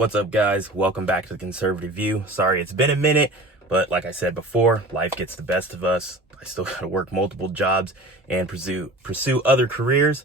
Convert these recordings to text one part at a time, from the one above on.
What's up, guys? Welcome back to the Conservative View. Sorry it's been a minute, but like I said before, life gets the best of us. I still gotta work multiple jobs and pursue other careers.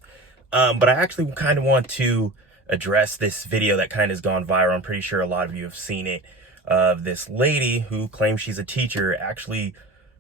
But I actually kind of want to address this video that kind of has gone viral. I'm pretty sure a lot of you have seen it, of this lady who claims she's a teacher actually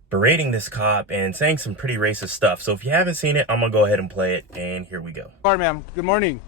berating this cop and saying some pretty racist stuff. So if you haven't seen it, I'm gonna go ahead and play it, and here we go. All right, ma'am. Good morning.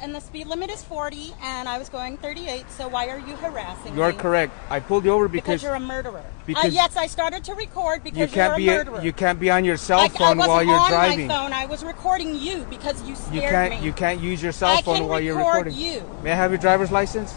And the speed limit is 40, and I was going 38, so why are you harassing me? You're correct. I pulled you over because you're a murderer. Because yes, I started to record because you're a murderer. You can't be on your cell phone while you're driving. I wasn't on my phone. I was recording you because you scared me. You can't use your cell phone while you're recording. You. May I have your driver's license?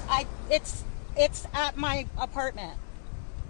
It's at my apartment.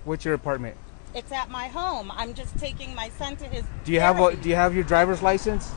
What's your apartment? It's at my home. I'm just taking my son to his. Do you have your driver's license?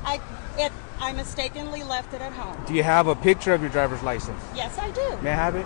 I mistakenly left it at home. Do you have a picture of your driver's license? Yes, I do. May I have it?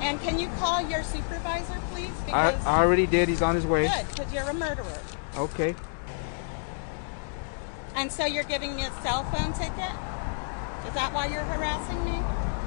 And can you call your supervisor, please? I already did. He's on his way. Good, because you're a murderer. Okay. And so you're giving me a cell phone ticket? Is that why you're harassing me?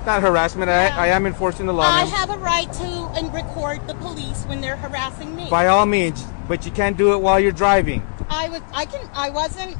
Not harassment. Yeah. I am enforcing the law. I have a right to record the police when they're harassing me. By all means, but you can't do it while you're driving. I wasn't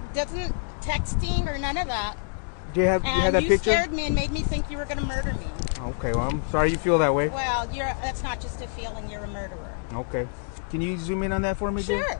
texting or none of that. Do you have that picture? You scared me and made me think you were going to murder me. Okay, well, I'm sorry you feel that way. Well, that's not just a feeling. You're a murderer. Okay. Can you zoom in on that for me, Sure. dear?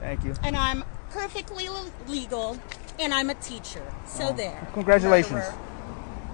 Thank you. And I'm perfectly legal, and I'm a teacher. So there. Congratulations. Murderer.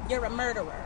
You're a murderer.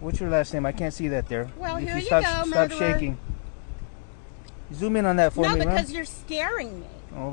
What's your last name? I can't see that there. Well, here you stop, go, Stop murderer. shaking. Zoom in on that for me, No, ma'am. because you're scaring me.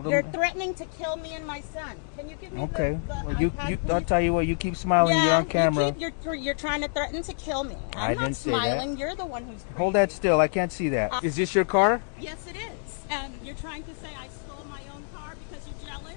You're threatening to kill me and my son. Can you give me okay. the I'll tell you what, you keep smiling. You're on camera. You're trying to threaten to kill me. I didn't say that. I'm not smiling. You're the one who's crazy. Hold that still. I can't see that. Is this your car? Yes, it is. And you're trying to say I stole my own car because you're jealous?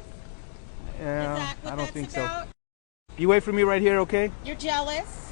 Yeah, Is that what I don't that's think about? so. You wait for me right here, okay? You're jealous?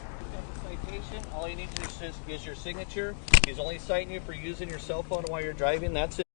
Citation, all you need to do is your signature. He's only citing you for using your cell phone while you're driving. That's it.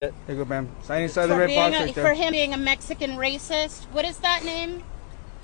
There you go, ma'am. Sign inside the red box right there. For him being a Mexican racist. What is that name?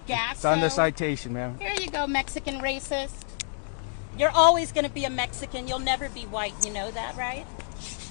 Gasso? It's on the citation, ma'am. Here you go, Mexican racist. You're always going to be a Mexican. You'll never be white. You know that, right?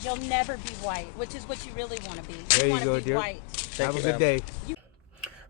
You'll never be white, which is what you really want to be. There you go, dear. White. Have a good day.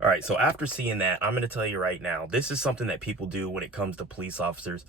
All right, so after seeing that, I'm going to tell you right now, this is something that people do when it comes to police officers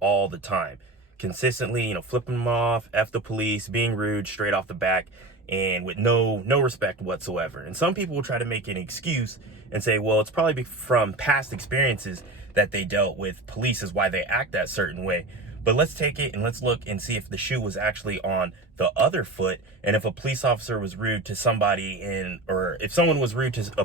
all the time. Consistently, flipping them off, F the police, being rude straight off the back, and with no respect whatsoever. And some people will try to make an excuse and say, well, it's probably from past experiences that they dealt with police is why they act that certain way. But let's take it and let's look and see if the shoe was actually on the other foot, and if a police officer was rude to somebody or if someone was rude to a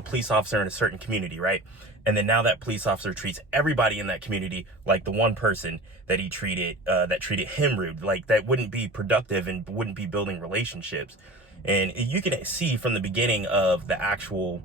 police officer in a certain community, right? And then now that police officer treats everybody in that community like the one person that he treated, that treated him rude. Like, that wouldn't be productive and wouldn't be building relationships. And you can see from the beginning of the actual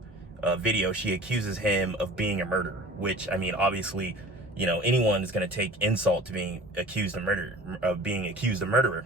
video, she accuses him of being a murderer, which, I mean, obviously, anyone is going to take insult to being accused of murderer.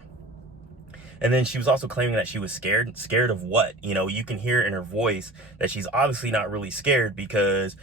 And then she was also claiming that she was scared. Scared of what? You can hear in her voice that she's obviously not really scared because,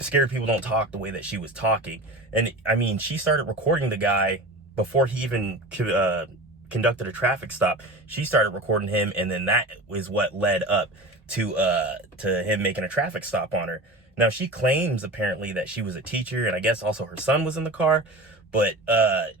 scared people don't talk the way that she was talking. And I mean, she started recording the guy before he even conducted a traffic stop. She started recording him, and then that was what led up to him making a traffic stop on her. Now, she claims apparently that she was a teacher, and I guess also her son was in the car. But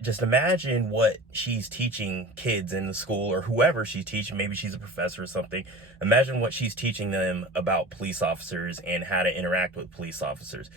just imagine what she's teaching kids in the school, or whoever she's teaching. Maybe she's a professor or something. Imagine what she's teaching them about police officers and how to interact with police officers.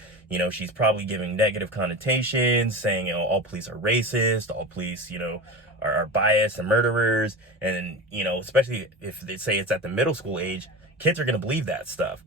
She's probably giving negative connotations, saying, all police are racist, all police, are biased and murderers. And, especially if they say it's at the middle school age, kids are going to believe that stuff.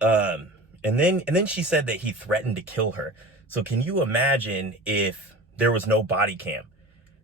And then she said that he threatened to kill her. So can you imagine if there was no body cam?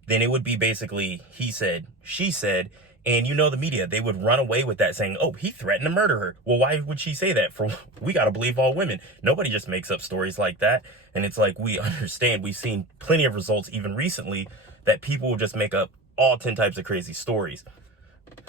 Then it would be basically he said, she said, and the media, they would run away with that saying, oh, he threatened to murder her. Well, why would she say that? We got to believe all women. Nobody just makes up stories like that. And it's like, we understand, we've seen plenty of results even recently that people will just make up all 10 types of crazy stories.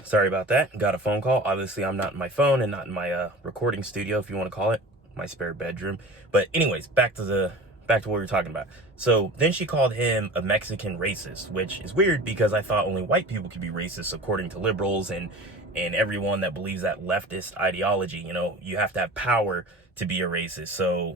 Sorry about that. Got a phone call. Obviously, I'm not in my phone and not in my recording studio, if you want to call it, my spare bedroom. But anyways, back to the back to what we were talking about. So then she called him a Mexican racist, which is weird because I thought only white people could be racist according to liberals and everyone that believes that leftist ideology. You know, you have to have power to be a racist. So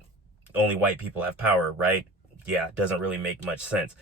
only white people have power, right? Yeah, it doesn't really make much sense.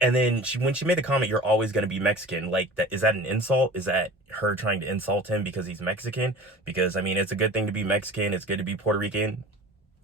And then when she made the comment, "You're always going to be Mexican," like, that, is that an insult? Is that her trying to insult him because he's Mexican? Because, I mean, it's a good thing to be Mexican. It's good to be Puerto Rican.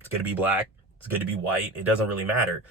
It's good to be black. It's good to be white. It doesn't really matter.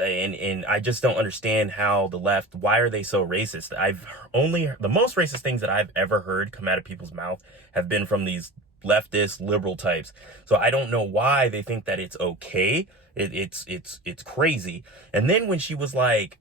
And I just don't understand how the left, why are they so racist? The most racist things that I've ever heard come out of people's mouth have been from these leftist liberal types. So I don't know why they think that it's okay. It's crazy. And then when she was like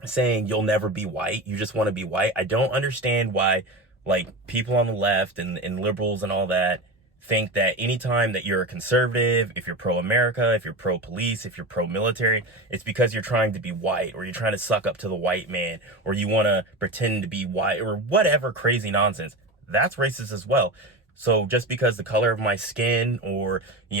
saying you'll never be white, you just want to be white, I don't understand why, like, people on the left and liberals and all that think that anytime that you're a conservative, if you're pro-America, if you're pro-police, if you're pro-military, it's because you're trying to be white, or you're trying to suck up to the white man, or you want to pretend to be white, or whatever crazy nonsense. That's racist as well. So just because the color of my skin, or, you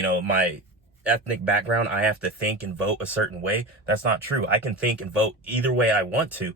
know, my ethnic background, I have to think and vote a certain way, that's not true. I can think and vote either way I want to.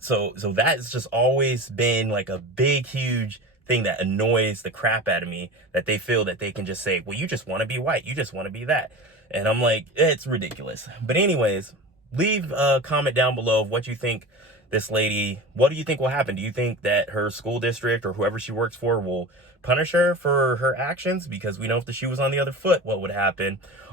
So that's just always been like a big, huge thing that annoys the crap out of me, that they feel that they can just say, well, you just want to be white, you just want to be that. And I'm like, it's ridiculous. But anyways, leave a comment down below of what you think this lady, what do you think will happen? Do you think that her school district or whoever she works for will punish her for her actions? Because we know if the shoe was on the other foot, what would happen?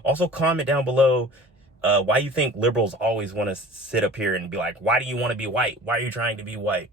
Also, comment down below why you think liberals always want to sit up here and be like, why do you want to be white? Why are you trying to be white?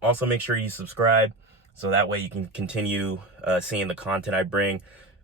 Also, make sure you subscribe, so that way you can continue seeing the content I bring.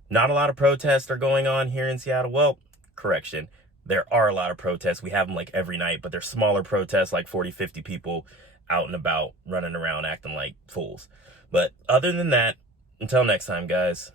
Not a lot of protests are going on here in Seattle. Well, correction. There are a lot of protests. We have them like every night, but they're smaller protests, like 40, 50 people out and about running around acting like fools. But other than that, until next time, guys,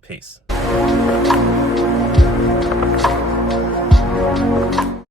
peace.